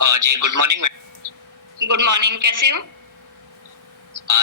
जी good morning ma'am. Good morning, कैसे हो?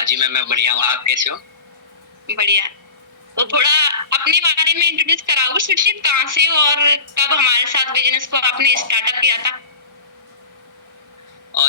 जी ma'am मैं बढ़िया हूँ, आप कैसे हो? बढ़िया। तो थोड़ा अपने बारे में इंट्रोड्यूस कराओ सुचित, कहाँ से हो और कब हमारे साथ बिजनेस को आपने स्टार्टअप किया था?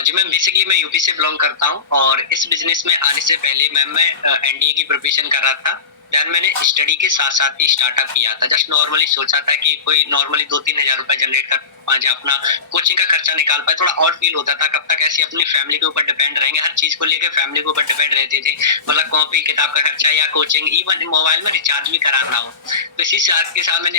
जी मैम बेसिकली मैं यूपी से बिलोंग करता हूँ और इस बिजनेस में आने से पहले मैम मैं एनडीए की प्रिपरेशन कर रहा था। यार मैंने स्टडी के साथ साथ ही स्टार्टअप किया था। जस्ट नॉर्मली सोचा था कि कोई नॉर्मली 2-3 हजार रुपए जनरेट कर पाए, अपना कोचिंग का खर्चा निकाल पाए। थोड़ा और फील होता था कब तक ऐसे अपनी फैमिली के ऊपर डिपेंड रहेंगे, हर चीज को लेकर फैमिली के ऊपर डिपेंड रहते थे। मतलब कॉपी किताब का खर्चा या कोचिंग, इवन मोबाइल में रिचार्ज भी कराना हो। तो इसी साथ के साथ मैंने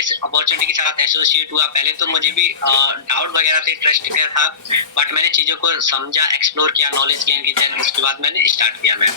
अपॉर्चुनिटी के साथ एसोसिएट हुआ। पहले तो मुझे भी डाउट वगैरह थे, ट्रस्ट किया था, बट मैंने चीजों को समझा, एक्सप्लोर किया, नॉलेज गेन की, देन उसके बाद मैंने स्टार्ट किया मैम।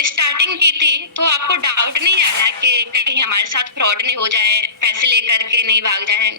स्टार्टिंग की थी तो आपको डाउट नहीं आया कि कहीं हमारे साथ फ्रॉड नहीं हो जाए, पैसे लेकर के नहीं भाग जाए?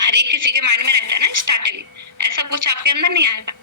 हर एक किसी के माइंड में रहता है ना स्टार्टिंग, ऐसा कुछ आपके अंदर नहीं आएगा?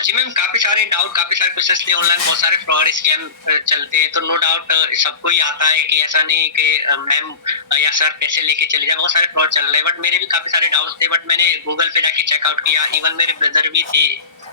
जी मैम काफी सारे डाउट, काफी सारे क्वेश्चंस थे ऑनलाइन, बहुत सारे फ्रॉड स्कैम चलते हैं, तो नो डाउट सबको ही आता है कि ऐसा नहीं कि मैम या सर पैसे लेके चले जाए। बहुत सारे फ्रॉड चल रहे हैं, बट मेरे भी काफी सारे डाउट थे, बट मैंने गूगल पे जाके चेकआउट किया, इवन मेरे ब्रदर भी थे,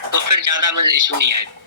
तो फिर ज्यादा मुझे इशू नहीं आया।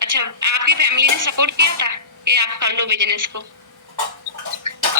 अच्छा, आपकी फैमिली ने सपोर्ट किया था कि आप कर लो बिजनेस को?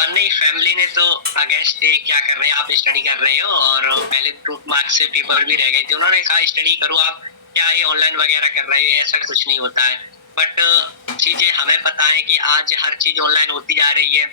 नहीं, फैमिली ने तो अगेंस्ट थे, क्या कर रहे हैं आप, स्टडी कर रहे हो, और पहले 2 मार्क्स से पेपर भी रह गए थे। उन्होंने कहा स्टडी करो आप, क्या ये ऑनलाइन वगैरह कर रहे हो, ऐसा कुछ नहीं होता है। बट चीजें हमें पता है कि आज हर चीज ऑनलाइन होती जा रही है।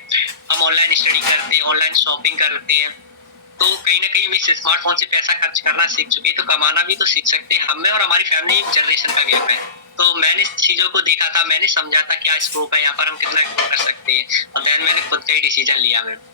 हम ऑनलाइन स्टडी करते हैं, ऑनलाइन शॉपिंग करते हैं, तो कहीं ना कहीं हम इस स्मार्टफोन से पैसा खर्च करना सीख चुके हैं, तो कमाना भी तो सीख सकते हैं। हमें और हमारी फैमिली एक जनरेशन का गैप है, तो मैंने इस चीजों को देखा था, मैंने समझा था क्या स्कोप है यहाँ पर, हम कितना ग्रो कर सकते हैं, और देन मैंने खुद का ही डिसीजन लिया मैम।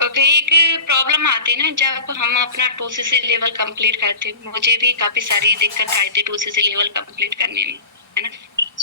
ओके, एक प्रॉब्लम आती है ना जब हम अपना 2cc लेवल कंप्लीट करते हैं। मुझे भी काफी सारी दिक्कत आई थी 2cc लेवल कंप्लीट करने में, है ना?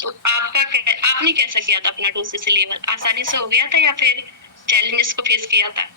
तो आपने कैसा किया था अपना 2cc लेवल? आसानी से हो गया था या फिर चैलेंजेस को फेस किया था?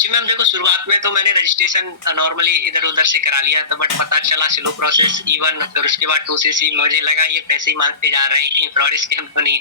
जी मैम देखो, शुरुआत में तो मैंने रजिस्ट्रेशन नॉर्मली इधर उधर से करा लिया था, बट पता चला स्लो प्रोसेस, इवन फिर उसके बाद 2cc मुझे लगा ये पैसे ही मांगते जा रहे हैं, कहीं फ्रॉड स्कैम तो नहीं।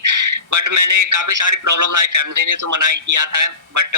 बट मैंने काफी सारी प्रॉब्लम आई, फैमिली ने तो मना ही किया था, बट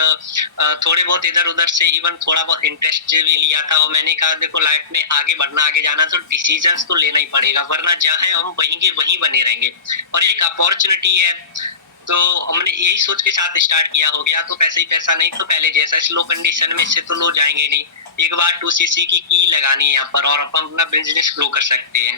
थोड़े बहुत इधर उधर से, इवन थोड़ा बहुत इंटरेस्ट भी लिया था, और मैंने कहा देखो लाइफ में आगे बढ़ना, आगे जाना, तो डिसीजन तो लेना ही पड़ेगा, वरना जहाँ हम वहीं के वहीं बने रहेंगे, और एक अपॉर्चुनिटी है। तो हमने यही सोच के साथ स्टार्ट किया, हो गया तो पैसे ही पैसा, नहीं तो पहले जैसा स्लो कंडीशन में, इससे तो लो जाएंगे नहीं। एक बार 2cc की लगानी है यहाँ पर, और अपन अपना बिजनेस ग्रो कर सकते हैं।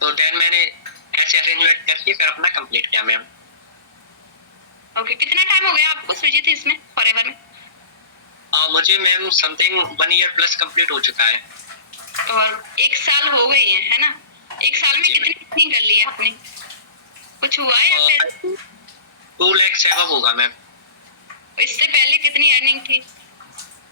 तो देन मैंने ऐसे अरेंजमेंट करके फिर अपना कंप्लीट किया मैम। ओके, कितना टाइम हो गया आपको सुजीत इसमें, फॉरएवर में? मुझे ma'am something 1 year plus complete हो चुका है। और 1 साल हो गई है ना? 1 साल में कितनी अर्निंग कर ली आपने? कुछ हुआ है या फिर 2 लाख से अब होगा मैम। इससे पहले कितनी अर्निंग थी?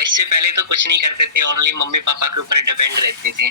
इससे पहले तो कुछ नहीं करते थे, ओनली मम्मी पापा के ऊपर डिपेंड रहते थे।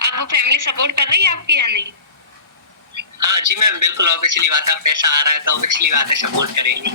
अब वो फैमिली सपोर्ट कर रही है आपकी या नहीं? हाँ जी मैम बिल्कुल, ऑब्वियसली बात है, पैसा आ रहा है तो ऑब्वियसली बात है, सपोर्ट करेंगे।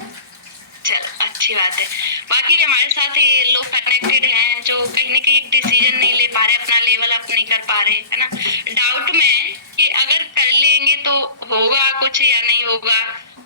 चल, अच्छी बात है। बाकी हमारे साथ ये लोग कनेक्टेड हैं जो कहीं ना कहीं एक डिसीजन नहीं ले पा रहे, अपना लेवल अप नहीं कर पा रहे, है ना? डाउट में कि अगर कर लेंगे तो होगा कुछ या नहीं होगा,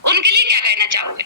उनके लिए क्या कहना चाहोगे?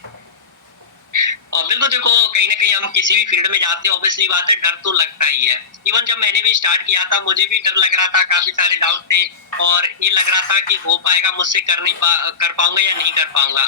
और बिल्कुल देखो, कहीं ना कहीं हम किसी भी फील्ड में जाते हैं, ऑब्वियसली बात है, डर तो लगता ही है। इवन जब मैंने भी स्टार्ट किया था, मुझे भी डर लग रहा था, काफी सारे डाउट थे, और ये लग रहा था कि हो पाएगा मुझसे, कर पाऊंगा या नहीं कर पाऊंगा।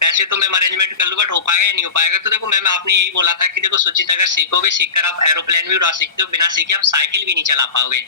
पैसे तो मैं अरेंजमेंट कर लूँ, बट हो पाएगा या नहीं हो पाएगा। तो देखो मैम, आपने यही बोला था कि देखो सुचित, अगर सीखोगे, सीखकर आप एरोप्लेन भी उड़ा सकते हो, बिना सीखे आप साइकिल भी नहीं चला पाओगे।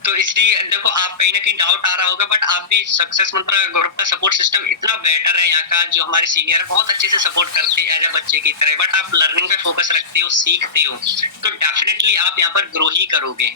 तो इसलिए देखो, आप कहीं ना कहीं डाउट आ रहा होगा, बट आप भी सक्सेस, मतलब ग्रुप का सपोर्ट सिस्टम इतना बेटर है यहाँ का, जो हमारे सीनियर बहुत अच्छे से सपोर्ट करते हैं एज ए बच्चे की तरह। बट आप लर्निंग पे फोकस रखते हो, सीखते हो, तो डेफिनेटली आप यहाँ पर ग्रो ही करोगे।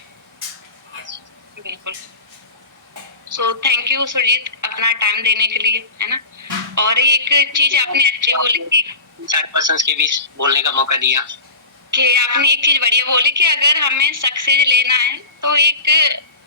बिल्कुल। सो थैंक यू सुजीत अपना टाइम देने के लिए, है ना? और एक चीज आपने अच्छी बोली कि सारे पर्सन्स के बीच बोलने का मौका दिया। आपने एक चीज बढ़िया बोली कि अगर हमें सक्सेस लेना है तो एक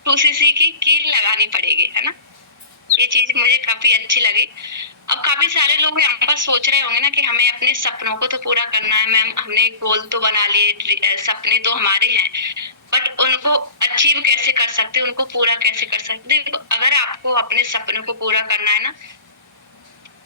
2cc की कील लगानी पड़ेगी, है ना? ये चीज मुझे काफी अच्छी लगी। अब काफी सारे लोग यहाँ पर सोच रहे होंगे ना कि हमें अपने सपनों को तो पूरा करना है। मैम, हमने गोल तो बना लिए, सपने तो हमारे हैं, बट उनको अचीव कैसे कर सकते, उनको पूरा कैसे कर सकते? देखो, अगर आपको अपने सपनों को पूरा करना है ना,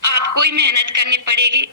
आपको ही मेहनत करनी पड़ेगी।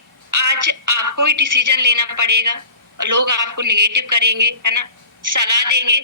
आज आपको ही डिसीजन लेना पड़ेगा, लोग आपको निगेटिव करेंगे, है ना, सलाह देंगे,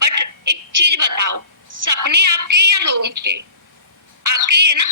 बट एक चीज बताओ, सपने आपके या लोगों के? आपके ही है ना,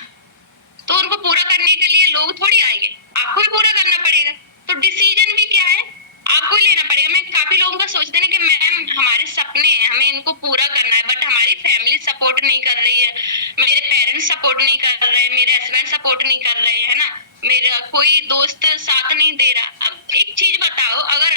तो उनको पूरा करने के लिए लोग थोड़ी आएंगे, आपको ही पूरा करना पड़ेगा। तो डिसीजन भी क्या है, आपको ही लेना पड़ेगा। मैं काफी लोगों का सोचते हैं कि मैम हमारे सपने हैं, हमें इनको पूरा करना है, बट हमारी फैमिली सपोर्ट नहीं कर रही है, मेरे पेरेंट्स सपोर्ट नहीं कर रहे, मेरे हस्बैंड सपोर्ट नहीं कर रहे, है ना, मेरा कोई दोस्त साथ नहीं दे रहा। अब एक चीज बताओ, अगर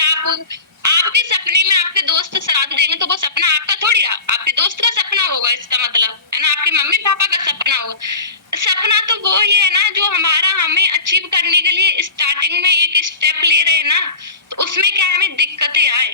आपके सपने में आपके दोस्त साथ देंगे तो वो सपना आपका थोड़ी है, आपके दोस्त का सपना होगा, इसका मतलब है ना, आपके मम्मी पापा का सपना होगा। सपना तो वो ही है ना जो हमारा, हमें अचीव करने के लिए स्टार्टिंग में एक स्टेप ले रहे हैं ना, तो उसमें क्या हमें दिक्कतें आए,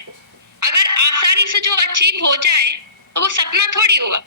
अगर आसानी से जो अचीव हो जाए तो वो सपना थोड़ी होगा,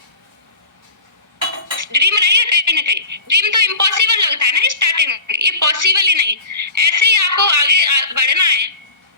ड्रीम रहेगा कहीं ना कहीं। ड्रीम तो इम्पॉसिबल लगता है ना स्टार्टिंग में, ये पॉसिबल ही नहीं। ऐसे ही आपको आगे बढ़ना है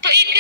तो एक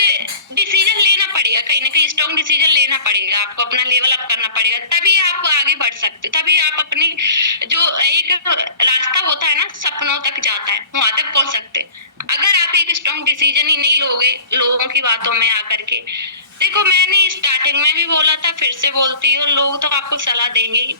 डिसीजन लेना पड़ेगा, कहीं ना कहीं स्ट्रॉन्ग डिसीजन लेना पड़ेगा, आपको अपना लेवल अप करना पड़ेगा, तभी आप आगे बढ़ सकते, तभी आप अपनी जो एक रास्ता होता है ना सपनों तक जाता है, वहां तक पहुंच सकते। अगर आप एक स्ट्रॉन्ग डिसीजन ही नहीं लोगे लोगों की बातों में आकर के, देखो मैंने स्टार्टिंग में भी बोला था, फिर से बोलती हूँ, लोग तो आपको सलाह देंगे ही।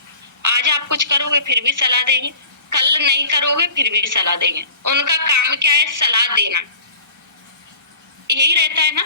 आज आप कुछ करोगे फिर भी सलाह देंगे, कल नहीं करोगे फिर भी सलाह देंगे। उनका काम क्या है? सलाह देना, यही रहता है ना।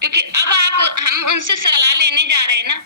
क्योंकि अब हम उनसे सलाह लेने जा रहे हैं ना,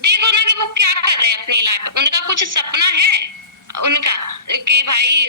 देखो ना कि वो क्या कर रहे हैं अपनी लाइफ में, उनका कुछ सपना है उनका कि भाई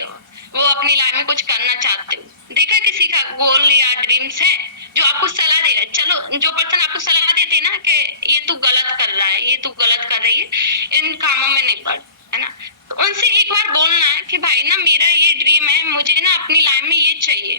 वो अपनी लाइफ में कुछ करना चाहते हो। देखा किसी का गोल या ड्रीम्स है जो आपको सलाह दे रहा है, चलो जो पर्सन आपको सलाह देते हैं ना कि ये तू गलत कर रहा है, ये तू गलत कर रही है, इन कामों में नहीं पड़, है ना, तो उनसे एक बार बोलना है कि भाई ना मेरा ये ड्रीम है, मुझे ना अपनी लाइफ में ये चाहिए,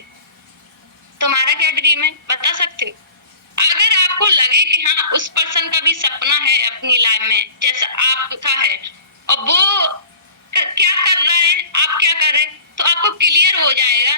तुम्हारा क्या ड्रीम है बता सकते हो? अगर आपको लगे कि हाँ उस पर्सन का भी सपना है अपनी लाइफ में जैसा आपका है, और वो क्या कर रहा है, आप क्या कर रहे हैं, तो आपको क्लियर हो जाएगा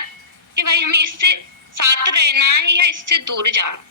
कि भाई हमें इससे साथ रहना है या इससे दूर जाना।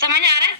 समझ आ रहा है?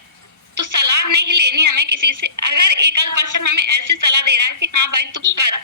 तो सलाह नहीं लेनी हमें किसी से। अगर एक आध पर्सन हमें ऐसी सलाह दे रहा है कि हाँ भाई तू कर,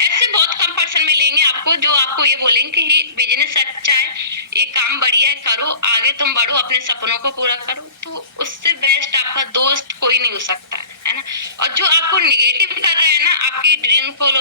ऐसे बहुत कम पर्सन मिलेंगे आपको जो आपको ये बोलेंगे कि ये बिजनेस अच्छा है, ये काम बढ़िया है, करो आगे तुम बढ़ो, अपने सपनों को पूरा करो। तो उससे बेस्ट आपका दोस्त कोई नहीं हो सकता है ना। और जो आपको निगेटिव कर रहा है ना, आपकी ड्रीम को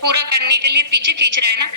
पूरा करने के लिए पीछे खींच रहा है ना,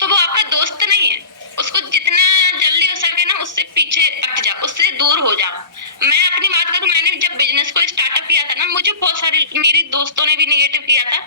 तो वो आपका दोस्त नहीं है। उसको जितना जल्दी हो सके ना उससे पीछे हट जाओ, उससे दूर हो जाओ। मैं अपनी बात करूं, मैंने जब बिजनेस को स्टार्टअप किया था ना, मुझे बहुत सारे मेरी दोस्तों ने भी निगेटिव किया था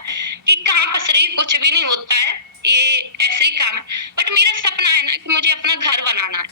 कि कहाँ फंस रही, कुछ भी नहीं होता है, ये ऐसे ही काम है। बट मेरा सपना है ना कि मुझे अपना घर बनाना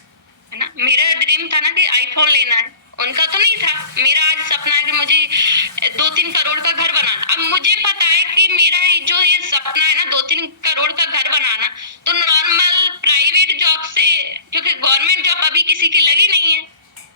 है ना, मेरा ड्रीम था ना कि आईफोन लेना है, उनका तो नहीं था। मेरा आज सपना है कि मुझे 2-3 करोड़ का घर बनाना। अब मुझे पता है कि मेरा जो ये सपना है ना 2-3 करोड़ का घर बनाना, तो नॉर्मल प्राइवेट जॉब से, क्योंकि गवर्नमेंट जॉब अभी किसी की लगी नहीं है,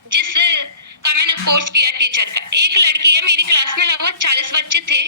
जिस का मैंने कोर्स किया टीचर का। एक लड़की है मेरी क्लास में, लगभग 40 बच्चे थे,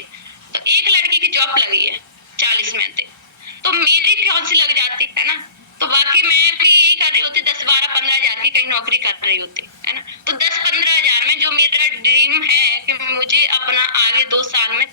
तो एक लड़की की जॉब लगी है 40 में थे, तो मेरी कौन सी लग जाती है ना। तो बाकी मैं भी यही कर रही होती, 10-12-15 हजार की कहीं नौकरी कर रही होती है ना। तो 10-15 हजार में जो मेरा ड्रीम है कि मुझे अपना आगे 2 साल में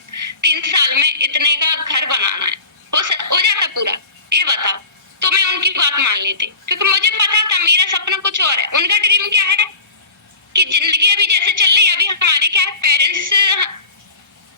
3 साल में इतने का घर बनाना है, हो जाता पूरा, ये बताओ। तो मैं उनकी बात मान ली थी, क्योंकि मुझे पता था मेरा सपना कुछ और है, उनका ड्रीम क्या है कि जिंदगी अभी जैसे चल रही है, अभी हमारे क्या है, पेरेंट्स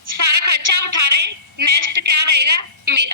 सारा खर्चा उठा रहे हैं, नेक्स्ट क्या रहेगा,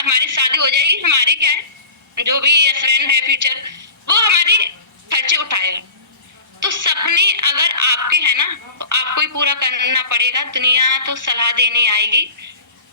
हमारी शादी हो जाएगी, हमारे क्या है जो भी हस्बैंड है फ्यूचर, वो हमारे खर्चे उठाएगा। तो सपने अगर आपके हैं ना तो आपको ही पूरा करना पड़ेगा, दुनिया तो सलाह देने आएगी।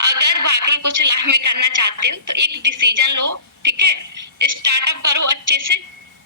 अगर बाकी कुछ लाइफ में करना चाहते हो तो एक डिसीजन लो, ठीक है, स्टार्टअप करो अच्छे से,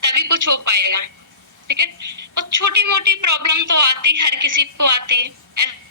तभी कुछ हो पाएगा, ठीक है। और छोटी मोटी प्रॉब्लम तो आती, हर किसी को आती है,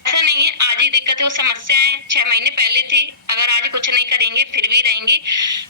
ऐसा नहीं है आज ही दिक्कत है, वो समस्याएं 6 महीने पहले थी, अगर आज कुछ नहीं करेंगे फिर भी रहेंगी,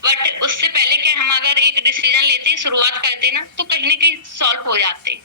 बट उससे पहले क्या हम अगर एक डिसीजन लेते, शुरुआत करते ना, तो कहीं ना कहीं सॉल्व हो जाते।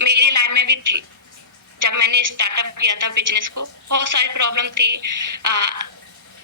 मेरी लाइफ में भी थी, जब मैंने स्टार्टअप किया था बिजनेस को, बहुत सारी प्रॉब्लम थी,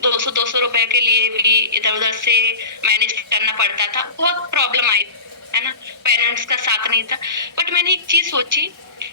200 रुपए के लिए भी इधर उधर से मैनेज करना पड़ता था, बहुत प्रॉब्लम आई, है ना, पेरेंट्स का साथ नहीं था। बट मैंने एक चीज सोची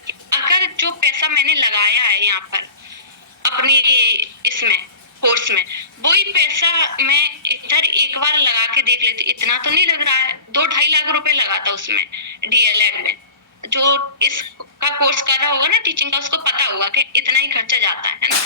कि अगर जो पैसा मैंने लगाया है यहाँ पर अपनी इसमें कोर्स में, वही पैसा मैं इधर एक बार लगा के देख लेती, इतना तो नहीं लग रहा है, 2-2.5 लाख रुपए लगा था उसमें, डीएलएड में। जो इसका कोर्स कर रहा होगा ना टीचिंग का, उसको पता होगा कि इतना ही खर्चा जाता है ना।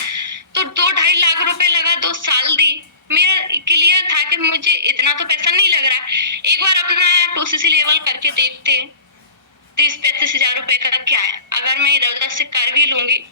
तो 2-2.5 लाख रुपए लगा, 2 साल दी। मेरा क्लियर था कि मुझे इतना तो पैसा नहीं लग रहा, एक बार अपना 2cc लेवल करके देखते हैं 30-35 हजार रुपए का क्या है। अगर मैं इधर उधर से कर भी लूंगी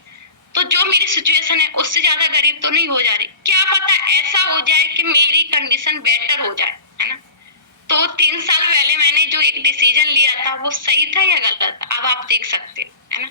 तो जो मेरी सिचुएशन है उससे ज्यादा गरीब तो नहीं हो जा रही। क्या पता ऐसा हो जाए कि मेरी कंडीशन बेटर हो जाए, है ना। तो 3 साल पहले मैंने जो एक डिसीजन लिया था वो सही था या गलत, अब आप देख सकते हैं ना।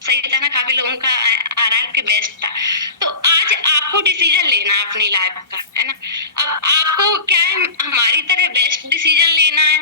सही था ना, काफी लोगों का आ रहा है कि बेस्ट था। तो आज आपको डिसीजन लेना है अपनी लाइफ का, है ना। अब आपको क्या है, हमारी तरह बेस्ट डिसीजन लेना है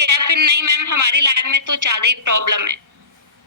या फिर नहीं मैम हमारी लाइफ में तो ज्यादा ही प्रॉब्लम है।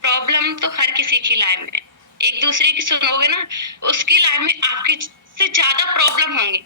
प्रॉब्लम तो हर किसी की लाइफ में, एक दूसरे की सुनोगे ना उसकी लाइफ में आपके से ज्यादा प्रॉब्लम होंगी।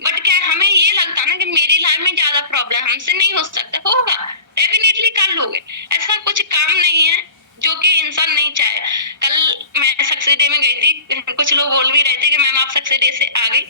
बट क्या हमें ये लगता ना कि मेरी लाइफ में ज्यादा प्रॉब्लम हमसे नहीं हो सकता, होगा डेफिनेटली कर लोगे। ऐसा कुछ काम नहीं है जो कि इंसान नहीं चाहे। कल मैं सक्सेस डे में गई थी, कुछ लोग बोल भी रहे थे कि मैम आप सक्सेस डे से आ गई।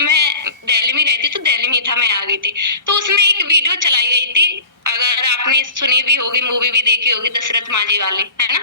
मैं दिल्ली में गई थी तो दिल्ली में था, मैं आ गई थी। तो उसमें एक वीडियो चलाई गई थी, अगर आपने सुनी भी होगी, मूवी भी देखी होगी, दशरथ माझी वाली, है ना,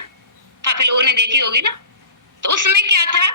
काफी लोगों ने देखी होगी ना। तो उसमें क्या था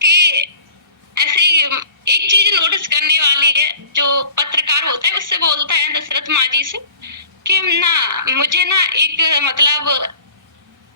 कि ऐसे ही एक चीज नोटिस करने वाली है, जो पत्रकार होता है उससे बोलता है दशरथ माझी से कि ना मुझे ना एक मतलब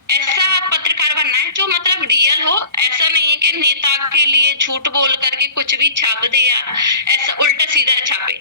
ऐसा पत्रकार बनना है जो मतलब रियल हो। ऐसा नहीं है कि नेता के लिए झूठ बोल करके कुछ भी छाप दे या ऐसा उल्टा सीधा छापे।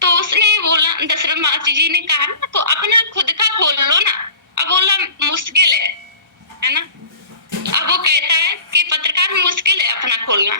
तो उसने बोला, दशरथ माझी जी ने कहा ना तो अपना खुद का खोल लो ना। अब बोला मुश्किल है ना। अब वो कहता है कि पत्रकार मुश्किल है अपना खोलना।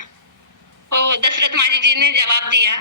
तो दशरथ माझी जी ने जवाब दिया,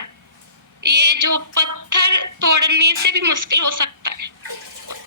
ये जो पत्थर तोड़ने से भी मुश्किल हो सकता है।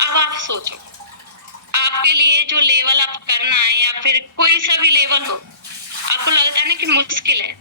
अब आप सोचो, आपके लिए जो लेवल आप करना है या फिर कोई सा भी लेवल हो, आपको लगता है ना कि मुश्किल है,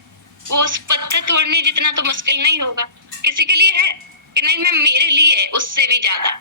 वो उस पत्थर तोड़ने जितना तो मुश्किल नहीं होगा। किसी के लिए है कि नहीं मैम मेरे लिए है उससे भी ज्यादा।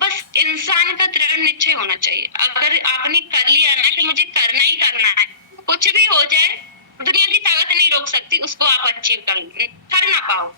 बस इंसान का दृढ़ निश्चय होना चाहिए। अगर आपने कर लिया ना कि मुझे करना ही करना है, कुछ भी हो जाए दुनिया की ताकत नहीं रोक सकती उसको, आप अचीव कर ना पाओ।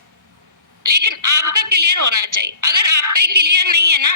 लेकिन आपका क्लियर होना चाहिए। अगर आपका ही क्लियर नहीं है ना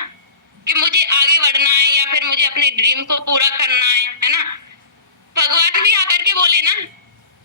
कि मुझे आगे बढ़ना है या फिर मुझे अपने ड्रीम को पूरा करना है ना, भगवान भी आकर के बोले ना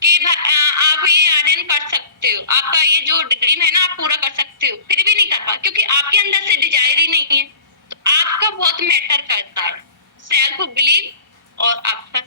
कि आप ये आर्यन कर सकते हो, आपका ये जो ड्रीम है ना आप पूरा कर सकते हो, फिर भी नहीं कर पा क्योंकि आपके अंदर से डिजायर ही नहीं है। तो आपका बहुत मैटर करता है सेल्फ बिलीव और आपका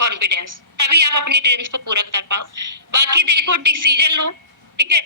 कॉन्फिडेंस, तभी आप अपनी ड्रीम्स को पूरा कर पाओ। बाकी देखो डिसीजन लो, ठीक है।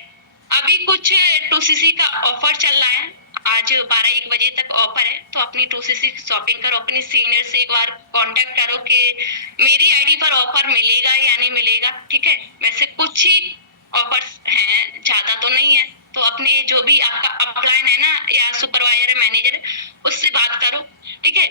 अभी कुछ 2cc का ऑफर चल रहा है, आज 12-1 बजे तक ऑफर है, तो अपनी 2cc शॉपिंग करो। अपनी सीनियर से एक बार कांटेक्ट करो कि मेरी आईडी पर ऑफर मिलेगा या नहीं मिलेगा, ठीक है। वैसे कुछ ही ऑफर्स हैं, ज्यादा तो नहीं है। तो अपने जो भी आपका अपलाइन है ना या सुपरवाइजर है, मैनेजर है, उससे बात करो, ठीक है।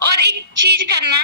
और एक चीज करना,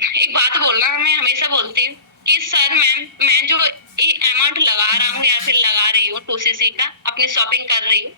एक बात बोलना, मैं हमेशा बोलती हूँ कि सर मैम मैं जो ये अमाउंट लगा रहा हूँ या फिर लगा रही हूँ 2cc का, अपनी शॉपिंग कर रही हूँ,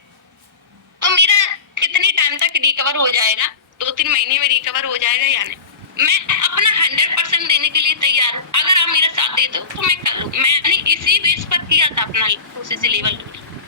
तो मेरा कितने टाइम तक रिकवर हो जाएगा, 2-3 महीने में रिकवर हो जाएगा या नहीं। मैं अपना 100% देने के लिए तैयार हूँ। अगर आप मेरा साथ दे दो तो मैं कर लूँ। मैंने इसी बेस पर किया था अपना 2cc लेवल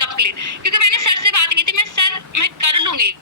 कंप्लीट, क्योंकि मैंने सर से बात की थी, मैं सर मैं कर लूंगी,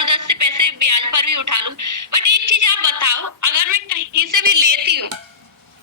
10 से पैसे ब्याज पर भी उठा लूँ। बट एक चीज आप बताओ, अगर मैं कहीं से भी लेती हूँ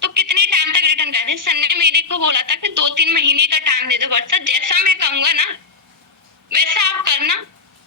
तो कितने टाइम तक रिटर्न कर दें। सर ने मेरे को बोला था कि 2-3 महीने का टाइम दे दो, बट सर जैसा मैं कहूंगा ना वैसा आप करना,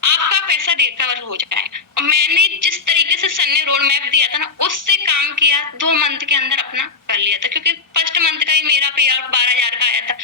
आपका पैसा रिकवर हो जाएगा। और मैंने जिस तरीके से सर ने रोड मैप दिया था ना उससे काम किया, 2 मंथ के अंदर अपना कर लिया था। क्योंकि फर्स्ट मंथ का ही मेरा पे आउट 12,000 का आया था,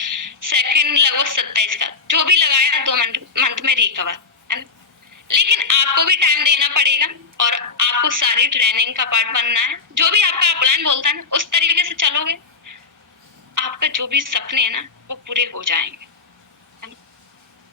सेकंड लगभग 27 का, जो भी लगाया 2 मंथ में रिकवर, है ना। लेकिन आपको भी टाइम देना पड़ेगा और आपको सारी ट्रेनिंग का पार्ट बनना है। जो भी आपका अपलाइन बोलता है ना उस तरीके से चलोगे, आपका जो भी सपने है ना वो पूरे हो जाएंगे।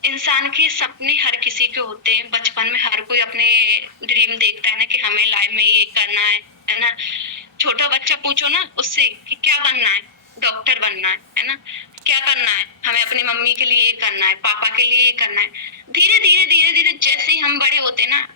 इंसान के सपने हर किसी के होते हैं। बचपन में हर कोई अपने ड्रीम देखता है ना कि हमें लाइफ में ये करना है ना। छोटा बच्चा पूछो ना उससे कि क्या बनना है, डॉक्टर बनना है ना, क्या करना है, हमें अपनी मम्मी के लिए ये करना है, पापा के लिए ये करना है। धीरे धीरे जैसे ही हम बड़े होते ना,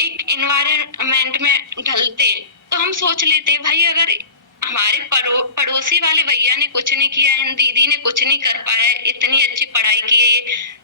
एक एनवायरनमेंट में ढलते हैं, तो हम सोच लेते हैं भाई अगर हमारे पड़ोसी वाले भैया ने कुछ नहीं किया है, दीदी ने कुछ नहीं कर पाया, इतनी अच्छी पढ़ाई की है,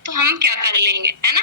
तो हम क्या कर लेंगे, है ना।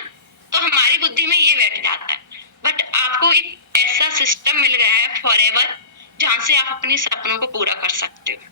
तो हमारी बुद्धि बुद्धि में ये बैठ जाता है। बट आपको एक ऐसा सिस्टम मिल गया है फॉरएवर, जहाँ से आप अपने सपनों को पूरा कर सकते हो।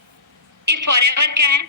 ये फॉरएवर क्या है,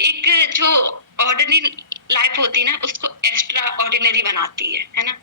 एक जो ऑर्डिनरी लाइफ होती है ना, उसको एक्स्ट्रा ऑर्डिनरी बनाती है ना।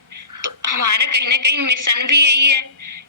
तो हमारा कहीं ना कहीं मिशन भी यही है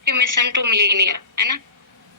कि मिशन टू मिलीनियर, है ना।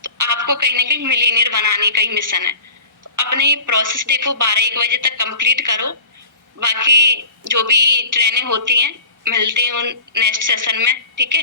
तो आपको कहीं ना कहीं मिलीनियर बनाने का ही मिशन है। तो अपने प्रोसेस देखो, 12-1 बजे तक कंप्लीट करो। बाकी जो भी ट्रेनिंग होती है, मिलते हैं उन नेक्स्ट सेशन में, ठीक है।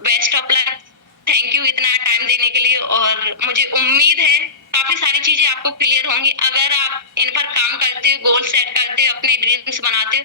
Best of luck, thank you इतना टाइम देने के लिए। और मुझे उम्मीद है काफी सारी चीजें आपको क्लियर होंगी। अगर आप इन पर काम करते हो, गोल सेट करते हो, अपने ड्रीम्स बनाते हो,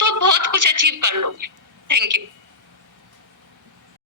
तो बहुत कुछ अचीव कर लोगे।